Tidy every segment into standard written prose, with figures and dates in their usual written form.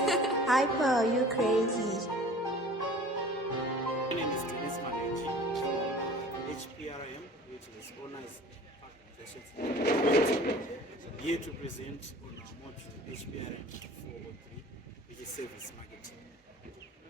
Hyper, you crazy. My name is Dennis Maneji from HPRM, which is Owners Organizations. I'm here to present on our module HPRM 403, which is service marketing.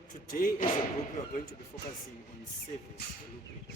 Today, as a group, we are going to be focusing on service blueprint.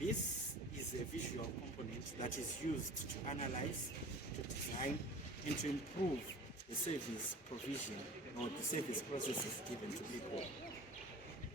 This is a visual component that is used to analyze, to design, and to improve the service provision or the service processes given to people.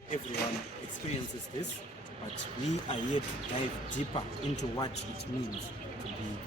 Everyone experiences this, but we are here to dive deeper into what it means to be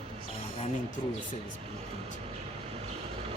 running through a service blueprint.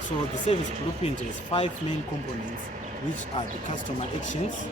So the service blueprint has 5 main components, which are the customer actions.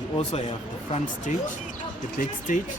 We also have the front stage, the back stage,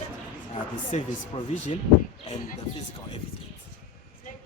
the service provision, and the physical evidence.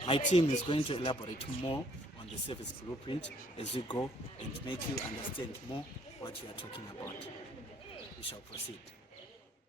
My team is going to elaborate more on the service blueprint as we go and make you understand more what you are talking about. We shall proceed.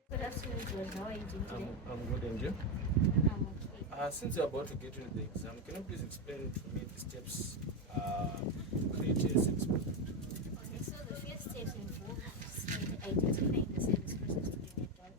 Good afternoon, how are you doing today? I'm good, and you? I'm okay. Since you're about to get into the exam, can you please explain to me the steps create a service blueprint? Okay, so the first step involves identifying the service process to be done.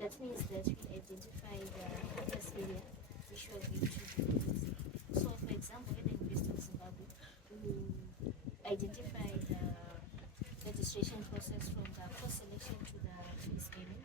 That means that we identify the focus area which will be to do. So, for example, in the University of Zimbabwe, we identify the registration process from the course selection to the fees payment.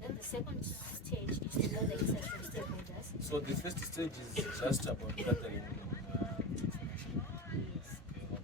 Then the second stage is to know the insights from stakeholders. So the first stage is just about gathering information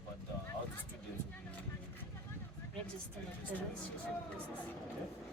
about how the students will be Register the registration process.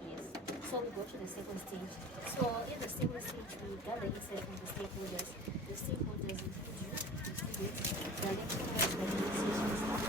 Yes. So we go to the second stage. So in the second stage, we gather insight from the stakeholders. The stakeholders include you, the students, the lecturers, the administration staff,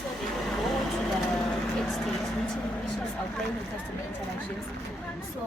so then we go to the third stage, which is outlining customer interactions. So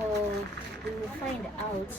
we will find out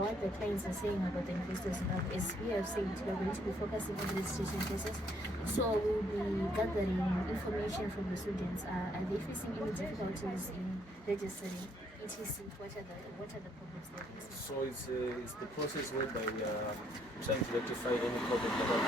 what the clients are saying about the investors. As we have said, we are going to be focusing on the registration process. So we will be gathering information from the students. Are they facing any difficulties in registering? etc. What are the problems they're facing? So it's the process whereby we are trying to rectify any problem that are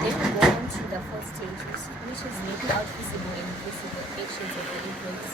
Then we go on to the fourth stage, which is making out visible and invisible actions of the employees.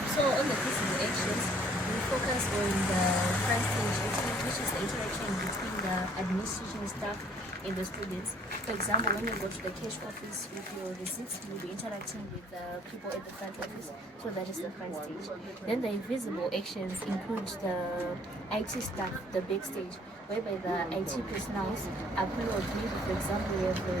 So on the visible actions, we focus on the first stage, which is the interaction between the administration staff and the students. For example, when you go to the cash office with your receipts, you'll be interacting with the people at the front office. So that is the front stage. Then the invisible actions include the IT staff, the back stage, whereby the IT personnel upload, maybe for example, we have the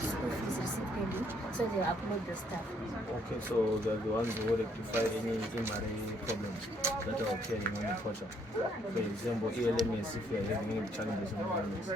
school fees receipt pending, so they upload the stuff. Okay, so they're the ones who rectify any MRA problems that are occurring on the portal. For example, ELMS, if you are having any challenges on ELMS.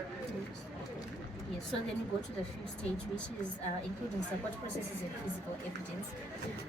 Yes, so then you go to the fifth stage, which is including support processes and physical evidence.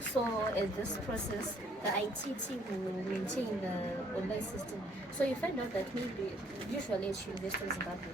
So at this process, the IT team will maintain the online system. So you find out that maybe usually at University of Zimbabwe,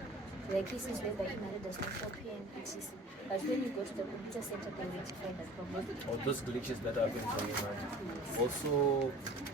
there are cases where the email does not open, etc. But when you go to the computer center, they rectify that problem. Or those glitches that happen from email. Also,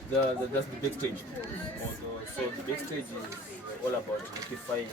that's the back stage. So the back stage is all about rectifying.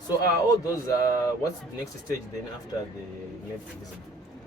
So all those what's the next stage then after the net visit?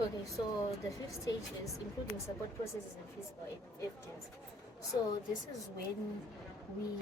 Okay, so the fifth stage is including support processes and physical evidence. So this is when we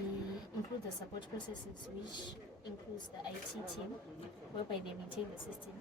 include the support processes, which includes the IT team, whereby they maintain the system.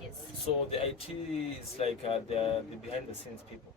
Yes. So the IT is like the behind the scenes people.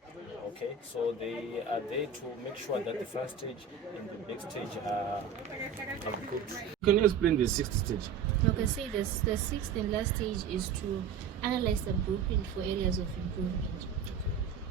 Okay, so they are there to make sure that the first stage and the next stage are good. Can you explain the sixth stage? Okay, see, the sixth and last stage is to analyze the blueprint for areas of improvement.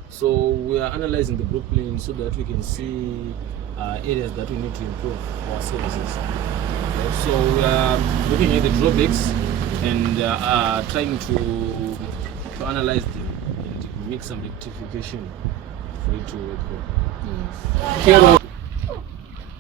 So we are analyzing the blueprint so that we can see areas that we need to improve our services. So we are looking at the drawbacks and trying to analyze them and make some rectification for it to work well. Yes.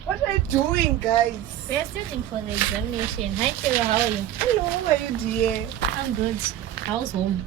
What are you doing, guys? We are studying for the examination. Hi, Kira, how are you? Hello, how are you, dear? I'm good. How's home?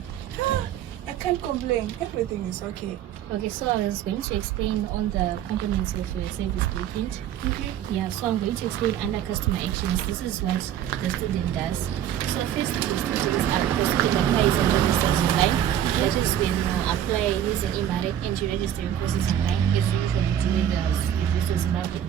I can't complain. Everything is okay. Okay, so I was going to explain on the components of your service blueprint. Okay. Yeah, so I'm going to explain under customer actions. This is what the student does. So first, the students are proceeding applies and registers online. That is when you apply using eMarek and you register your courses online, as you usually do in the University of Zimbabwe.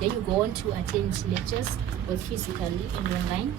Then you go on to attend lectures, both physically and online.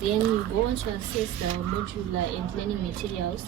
Then you go on to access the modular and learning materials.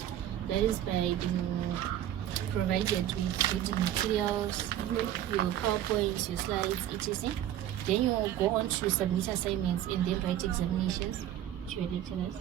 That is by being provided with reading materials, your PowerPoints, your slides, etc. Then you go on to submit assignments and then write examinations to your lecturers.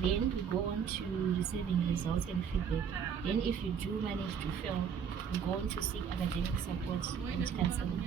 Then you go on to receiving results and feedback. Then if you do manage to fail, you go on to seek academic support and counseling.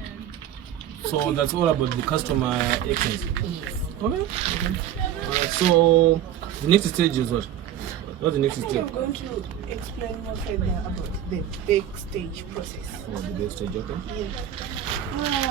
So that's all about the customer actions. Yes. Okay. So the next stage is what? What's the next I think step? I'm going to explain more further about the backstage process. Oh, the backstage, okay.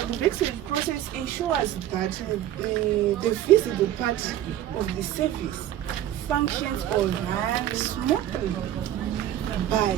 The backstage process ensures that the visible part of the service functions or runs smoothly by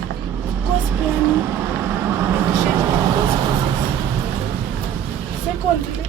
course planning and scheduling those processes. Secondly,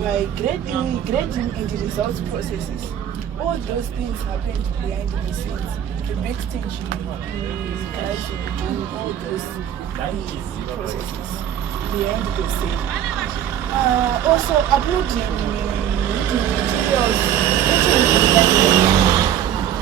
by grading and the results processes. All those things happen behind the scenes. The backstage guys will do all those processes behind the scene. Also uploading the materials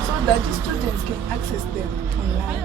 so that the students can access them online.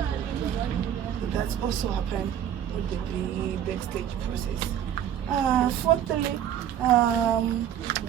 That's also happened with the backstage process. Fourthly,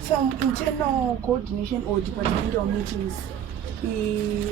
some internal coordination or departmental meetings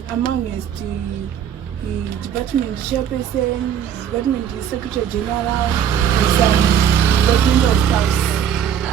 amongst the department chairperson, department secretary general, and some departmental staffs.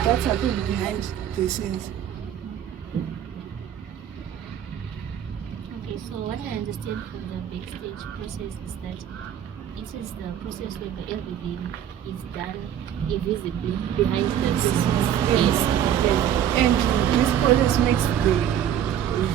That's happening behind the scenes. Okay, so what I understand from the backstage process is that it is the process where everything is done invisibly behind the scenes. Yes. And this process makes the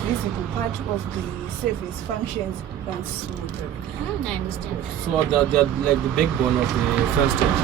visible part of the service functions run smoother. I understand. So they're like the backbone of the front stage.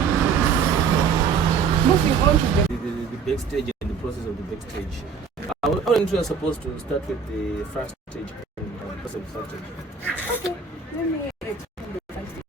Moving on to The backstage and the process of the backstage. Aren't you supposed to start with the front stage and the process of the front stage? Okay, let me explain the front stage.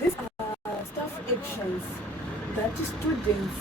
These are staff actions that students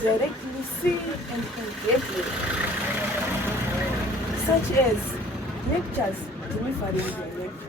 directly see and engage with, such as lectures, delivering the lectures.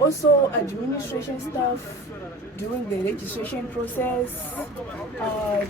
Also administration staff during the registration process,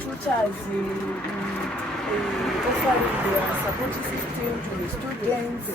tutors offering their support system to the students,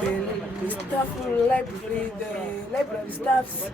the staff library, the library staffs.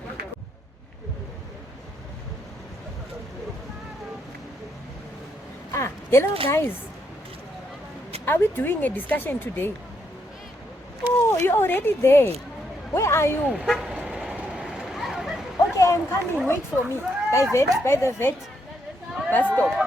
Hello guys. Are we doing a discussion today? Oh, you're already there. Where are you? Okay, I'm coming. Wait for me. By the vet bus stop.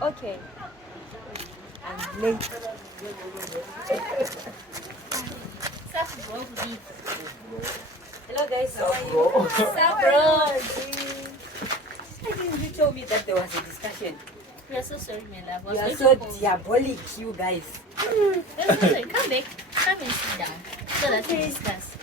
Okay. I'm late. Hello guys. How are you? Why didn't you tell me that there was a discussion? We are so sorry, my love. I was You are going so to call you. diabolic, you guys. That's okay. Come back. Come and sit down so that we discuss.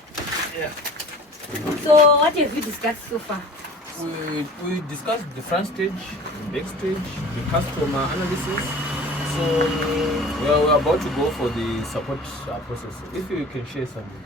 So, what have you discussed so far? We discussed the front stage, the backstage, the customer analysis. So we're about to go for the support process. If you can share something.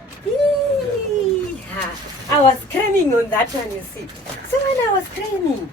I was cramming on that one, you see. So when I was cramming,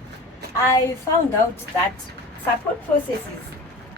I found out that support processes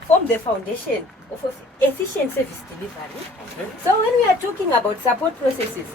form the foundation of efficient service delivery. Okay. So when we are talking about support processes,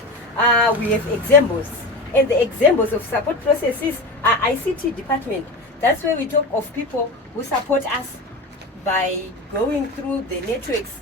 we have examples. And the examples of support processes are ICT department. That's where we talk of people who support us by going through the networks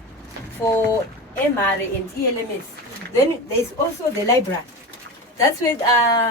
for MR and ELMS. Then there's also the library. That's where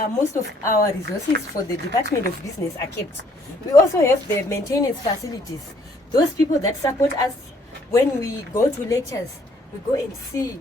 most of our resources for the Department of Business are kept. We also have the maintenance facilities. Those people that support us when we go to lectures, we go and see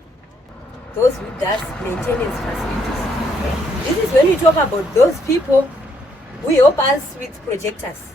those who does maintenance facilities. This is when we talk about those people who help us with projectors.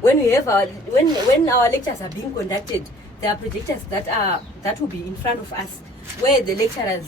When we have when our lectures are being conducted, there are projectors that will be in front of us, where the lecturers.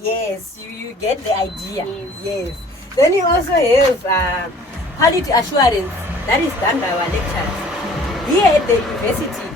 Yes, you get the idea. Yes. Then you also have quality assurance that is done by our lecturers here at the university,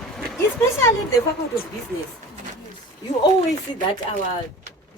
especially the Faculty of Business. You always see that our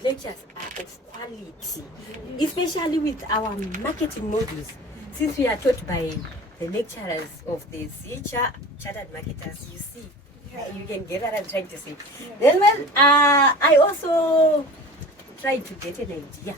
lectures are of quality, especially with our marketing modules. Since we are taught by the lecturers of the chartered marketers, you see, you can get what I'm trying to say. Then, I also tried to get an idea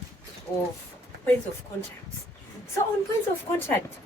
of points of contracts. So, on points of contract,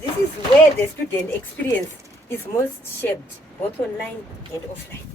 this is where the student experience is most shaped, both online and offline.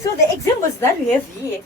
So, the examples that we have here,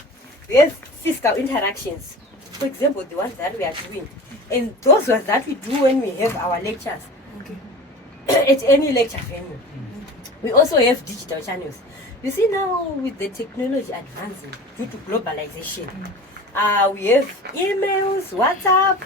we have physical interactions. For example, the ones that we are doing, and those ones that we do when we have our lectures at any lecture venue. We also have digital channels. You see now with the technology advancing due to globalization, we have emails, WhatsApp,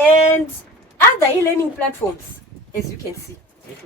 and other e-learning platforms, as you can see.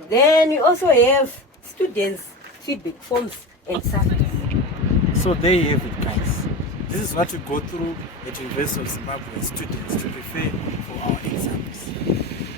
Then we also have students' feedback forms and surveys. So there you have it, guys. This is what we go through at University of Zimbabwe students to prepare for our exams.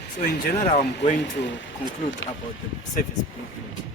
So in general, I'm going to conclude about the service blueprint.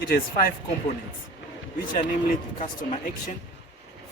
It has 5 components, which are namely the customer action,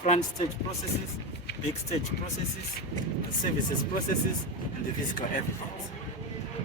front stage processes, back stage processes, the services processes, and the physical evidence.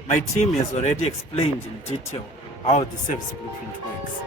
My team has already explained in detail how the service blueprint works.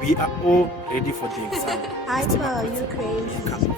We are all ready for the exam. Hyper, you crazy. Come.